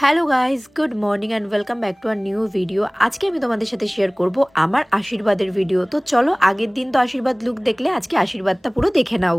Hello guys, good morning and welcome back to our new video. আজকে আমি তোমাদের সাথে শেয়ার করব আমার আশীর্বাদের ভিডিও। তো চলো, আগের দিন তো আশীর্বাদ লুক দেখলে, আজকে আশীর্বাদটা পুরো দেখে নাও।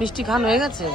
মিষ্টি খান হয়ে গেছে,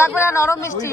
লাগবে না নরম মিষ্টি।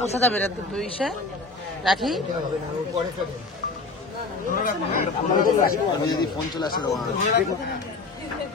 পোষা যাবে রাখি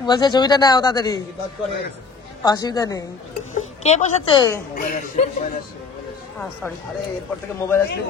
বলছে ছবিটা নাও তাড়াতাড়ি, অসুবিধা নেই। কে বসাচ্ছে? সরি, এরপর থেকে মোবাইল আসলে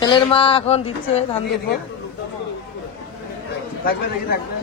ছেলের মা এখন দিচ্ছে ধান দেবো। থাকবে দেখি থাকবে।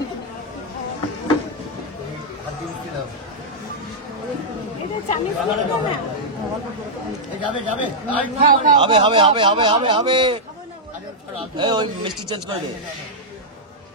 মিষ্টি চেঞ্জ করে দে,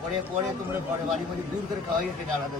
পরে পরে তোমরা পরে বাড়ি বাড়ি দূর করে খাওয়াই সেটা আলাদা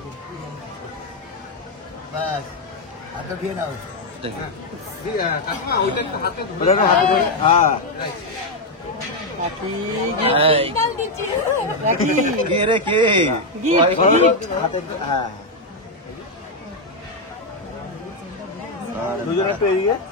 বাস। হাতে দিয়ে নাও,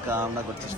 কামনা করছিস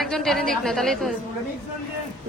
একজন টেনে দিক না, তাহলেই তো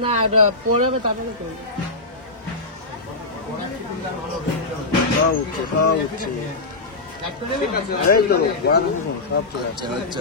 না পড়ে যাবে, তারপরে তো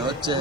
হচ্ছে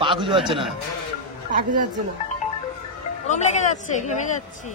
পা খুঁজে পাচ্ছে না, গরম লেগে যাচ্ছে, ঘেমে যাচ্ছি।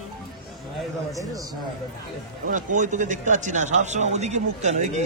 কই তোকে দেখতে পাচ্ছি না, সবসময় ওদিকে মুখ কেন? কি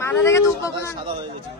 মাথা থেকে দুঃখ সাদা হয়ে গেছে।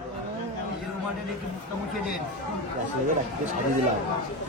সাজিয়ে দিলাম,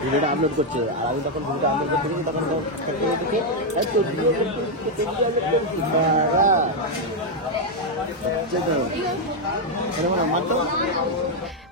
ভিডিওটা আপলোড করছে, আর আমি তখন ভিডিওটা আপলোড করতে গেছি, তখন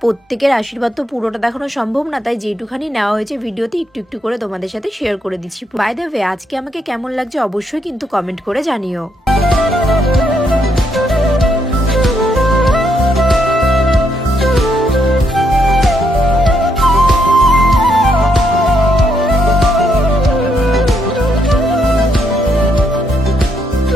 প্রত্যেকের আশীর্বাদ তো পুরোটা দেখানো সম্ভব না, তাই যেটুখানি নেওয়া হয়েছে ভিডিওতে একটু একটু করে তোমাদের সাথে শেয়ার করে দিচ্ছি। বাই দ্য ওয়ে, আজকে আমাকে কেমন লাগছে অবশ্যই কিন্তু কমেন্ট করে জানিও।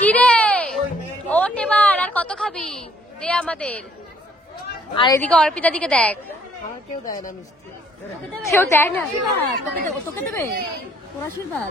কিরে ওঠ এবার, আর কত খাবি? দে আমাদের। আর এদিকে অর্পিতা দিকে দেখ, কেউ দেয় না মিষ্টি, কেউ দেয় না। তোকে দেবে তোর আশীর্বাদ।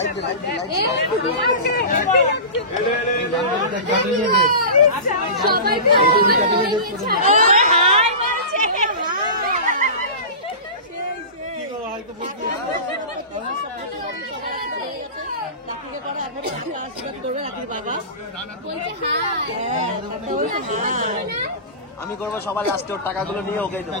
আমি করবো সবার লাস্টে, ওর টাকাগুলো নিয়ে ওকে দেবো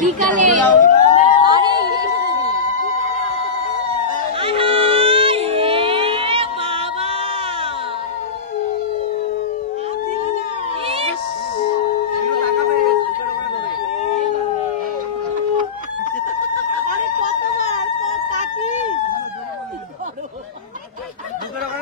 বিকালে।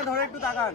ধরে একটু তাকান,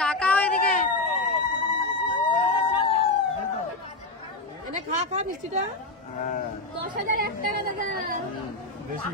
তাকাও এদিকে। খা খা মিষ্টিটা। 10,001 টাকা দাদা। বেশি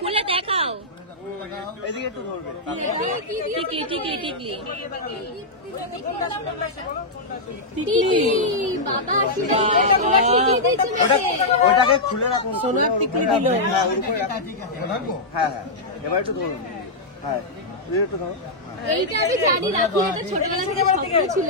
খুলে দেখাও। এদিকে একটু ধরবে। ওটাকে খুলে রাখুন। সোনার টিকলি দিল। হ্যাঁ হ্যাঁ, এবার একটু ধরুন। হ্যাঁ, তুই একটু ধরো। এইটা আমি জানি না, কি এটা ছোটবেলা থেকে স্বপ্ন ছিল।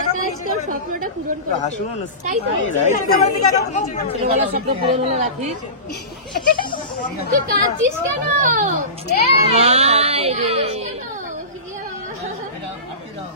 আকাশ তোর স্বপ্নটা পূরণ করে। হাসুন না। তাই তো? ছোটবেলার স্বপ্ন পূরণ হলে রাখিস। তুই কাঁদছিস কেন? হায় রে।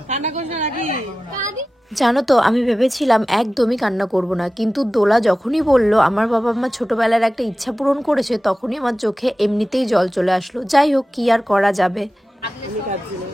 কান্না করিস না রাখি। কাঁদি। জানো তো, আমি ভেবেছিলাম একদমই কান্না করব না, কিন্তু দোলা যখনই বলল আমার বাবা মা ছোটবেলার একটা ইচ্ছা পূরণ করেছে, তখনই আমার চোখে এমনিতেই জল চলে আসলো। যাই হোক, কি আর করা যাবে। আমি কাঁদছি না।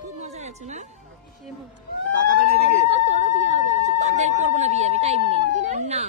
খুব মজা গেছে না? তাকাবেন এদিকে। তোরও বিয়ে হবে। তাদের করবো না বিয়ে, আমি টাইম নেই। না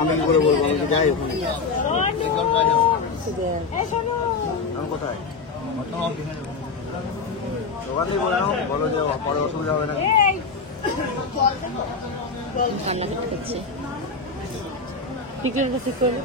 আমি কি করে বলবো? আমি তো যাই ওখানে। আমি কোথায়? দোকানেই বলে নাও, বলো যে পরে অসুবিধা হবে না। কান্না করতে হচ্ছে। ঠিক করে ঠিক করে।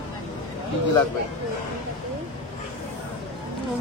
কি কি লাগবে?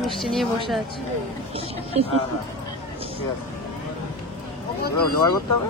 মিষ্টি নিয়ে বসে আছে। হ্যাঁ হ্যাঁ, ঠিক আছে। এবার জোগাড় করতে হবে।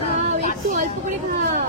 খাও, একটু অল্প করে খাও।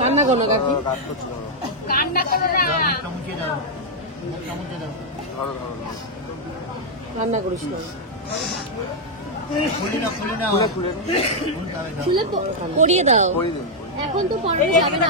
কান্না করো না কাকি। কাজ করছি, ধরো। কান্না করো না। ধরো ধরো। কান্না করিস না। খুলে খুলে খুলে করিয়ে দাও। করিয়ে দিন। এখন তো পড়ানো যাবে না।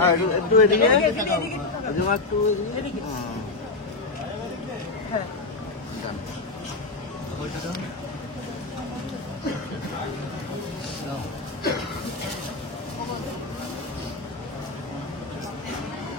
হ্যাঁ, একটু এদিকে। একটু এদিকে।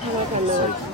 আমার কান্না করছে।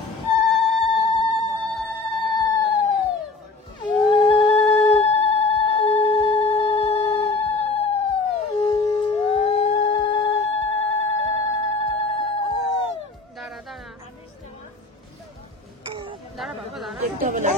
দেখতে হবে না।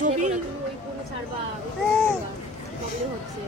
ছবি ওই ফোনে ছাড়বা। প্রবলেম হচ্ছে।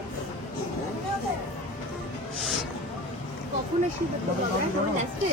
কখন আসবে তোমার লাস্টে?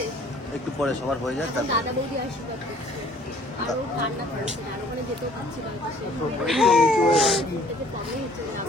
একটু পরে সবার হয়ে যায় তারপর। দাদা বৌদি আশীর্বাদ করছে। আরো কান্না করছে, আর ওখানে যেতেও পারছি না। প্রবলেম হচ্ছে না।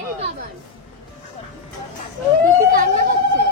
এই বাবান কি কান্না করছে?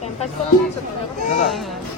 ক্যাম্পাস করা না ছোট দাদা,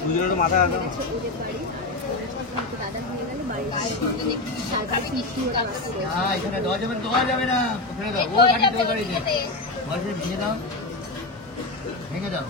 দুজনের মাথা রাখো। ওদের বাড়ি দাদা হয়ে গেলে বাড়ি তারপরে মিষ্টি ওরা আসছে। হ্যাঁ, এখানে দেওয়া যাবে না। ওখানে দাও, ও গাড়ি দেওয়া গাড়ি নেই। বলছে ভেঙে দাও, ভেঙে দাও।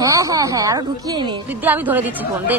হ্যাঁ হ্যাঁ হ্যাঁ, আরো ঢুকিয়ে নি। দিদি আমি ধরে দিচ্ছি ফোন দে।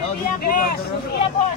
দাও, দুধ দিয়ে দাও, দাও।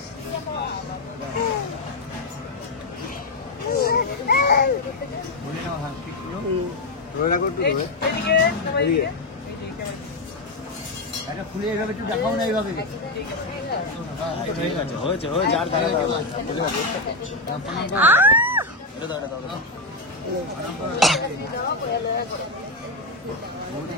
বলে নাও, হ্যাঁ, ঠিক করো। ধরে রাখো একটু ধরে। এদিকে। এটা খুলে এভাবে একটু দেখাও না এইভাবে। ঠিক আছে, হয়েছে হয়েছে। আর দাঁড়া দাঁড়া চলে যাবে। এটা দাঁড়া দাঁড়া।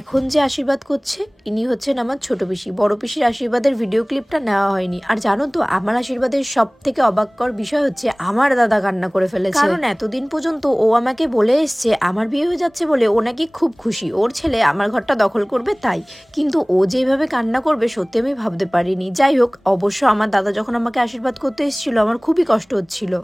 এখন যে আশীর্বাদ করছে ইনি হচ্ছেন আমার ছোট পিসি। বড় পিসির আশীর্বাদের ভিডিও ক্লিপটা নেওয়া হয়নি। আর জানো তো আমার আশীর্বাদের সব থেকে অবাককর বিষয় হচ্ছে আমার দাদা কান্না করে ফেলেছে। কারণ এতদিন পর্যন্ত ও আমাকে বলে এসছে আমার বিয়ে হয়ে যাচ্ছে বলে ও নাকি খুব খুশি, ওর ছেলে আমার ঘরটা দখল করবে তাই। কিন্তু ও যেভাবে কান্না করবে সত্যি আমি ভাবতে পারিনি। যাই হোক, অবশ্য আমার দাদা যখন আমাকে আশীর্বাদ করতে এসেছিল আমার খুবই কষ্ট হচ্ছিল।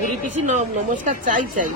বুড়ি পিসি নমস্কার চাই চাই।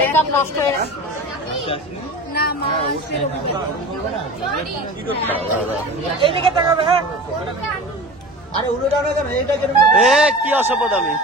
মেকআপ নষ্ট হয়ে এইদিকে তাকাবে। হ্যাঁ আরে উল্টোটাও না কেন, এইটা কেন? কি অসভ্যত আমি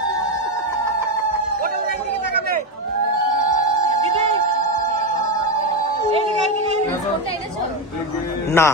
না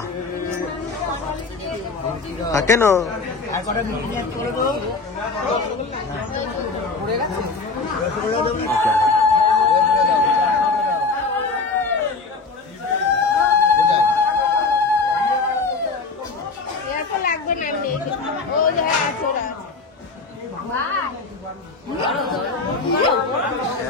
কেন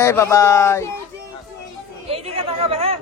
এই বাবাই এইদিকে তাকাবে। হ্যাঁ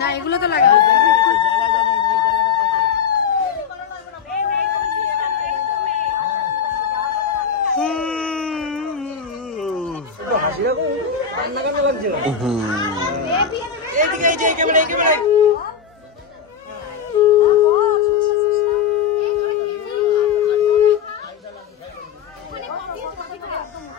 না এগুলো তো লাগাবো। এইদিকে এই যে এই ক্যামেরা, এই ক্যামেরা।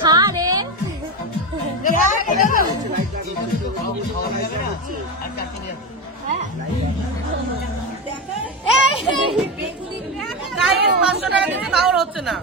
খা রে তাই 500 টাকা দিতে তাও হচ্ছে না।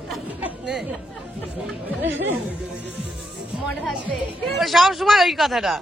মনে থাকবে। সব সময় ওই কথাটা,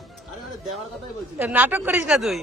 নাটক করিস না তুই।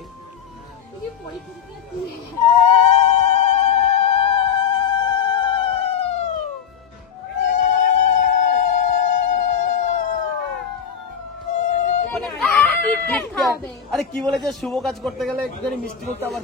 আরে কি বলেছে, শুভ কাজ করতে গেলে একটুখানি মিষ্টি করতে আবার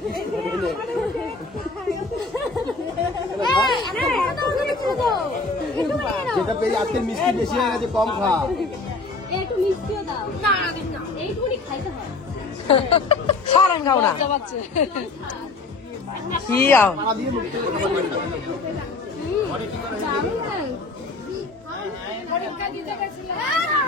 যেটা পেয়ে আজকে মিষ্টি বেশি হয়ে গেছে, কম খা। একটু মিষ্টিও দাও। না না এইটুকুনি খাইতে হয়। সারান খাও না কি আও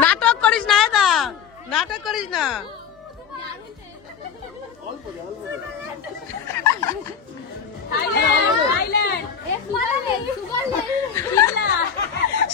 নাটক করিস না, দা নাটক করিস না।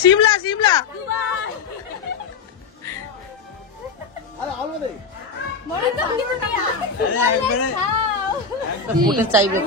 শিমলা শিমলা চাইবে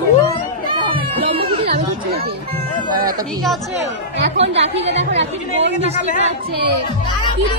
ঠিক আছে। এখন রাখিতে দেখো, রাখিতে বোন মিষ্টি খাচ্ছে। কি রে,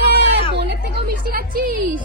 বোনের থেকেও মিষ্টি খাচ্ছিস?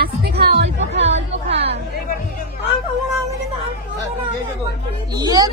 আস্তে খা, অল্প খা, অল্প খা।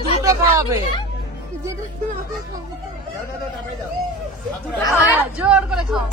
দুটো খাওয়াবে, জোর করে খাও।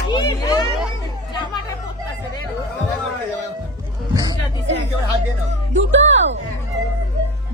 দুটো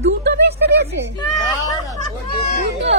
দুটো মিষ্টি দিয়েছে, দুটো।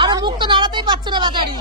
আরে মুখ তো নাড়াতেই পারছে না বাজারি।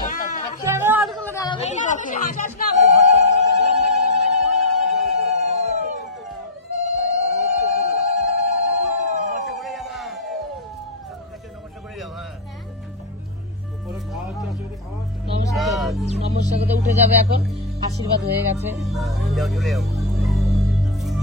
নমস্কার উঠে যাবে এখন, আশীর্বাদ হয়ে গেছে।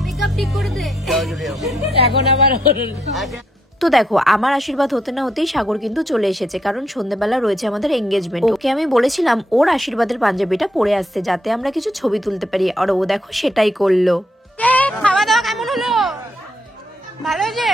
মেকআপ ঠিক করে দে। এখন আবার তো দেখো আমার আশীর্বাদ হতে না হতেই সাগর কিন্তু চলে এসেছে, কারণ সন্ধ্যেবেলা রয়েছে আমাদের এঙ্গেজমেন্ট। ওকে আমি বলেছিলাম ওর আশীর্বাদের পাঞ্জাবিটা পরে আসতে, যাতে আমরা কিছু ছবি তুলতে পারি, আর ও দেখো সেটাই করলো। খাওয়া দাওয়া কেমন হলো? ভালো হয়েছে?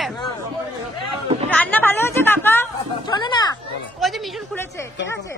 রান্না ভালো হয়েছে কাকা? শোনো না, ওই যে মিঠুন খুলেছে, ঠিক আছে?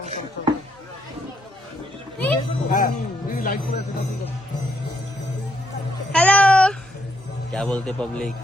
হ্যালো, क्या बोलते पब्लिक?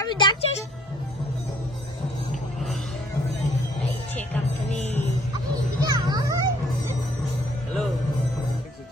আমি ডাকছিস।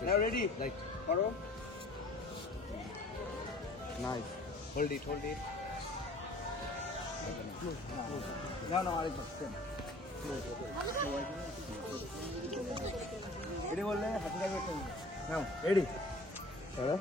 Now ready? Like, follow. Nice. Hold it, hold it. No, I just same. Ready, बोल रहे हैं, हाथ लगा के Now, ready. Follow.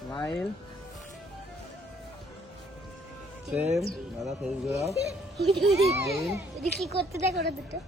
Smile. Same. Another face go up. Smile. কি করতে দেখ ওরা দুটো।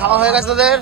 খাওয়া হয়ে গেছে তোদের,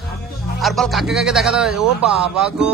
আর বল কাকে কাকে দেখা দেবে। ও বাবা গো,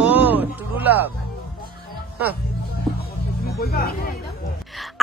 টুরুলাভ।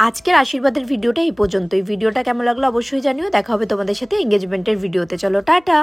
আজকের আশীর্বাদের ভিডিওটা এই পর্যন্তই। ভিডিওটা কেমন লাগলো অবশ্যই জানিও। দেখা হবে তোমাদের সাথে এঙ্গেজমেন্টের ভিডিওতে। চলো টাটা।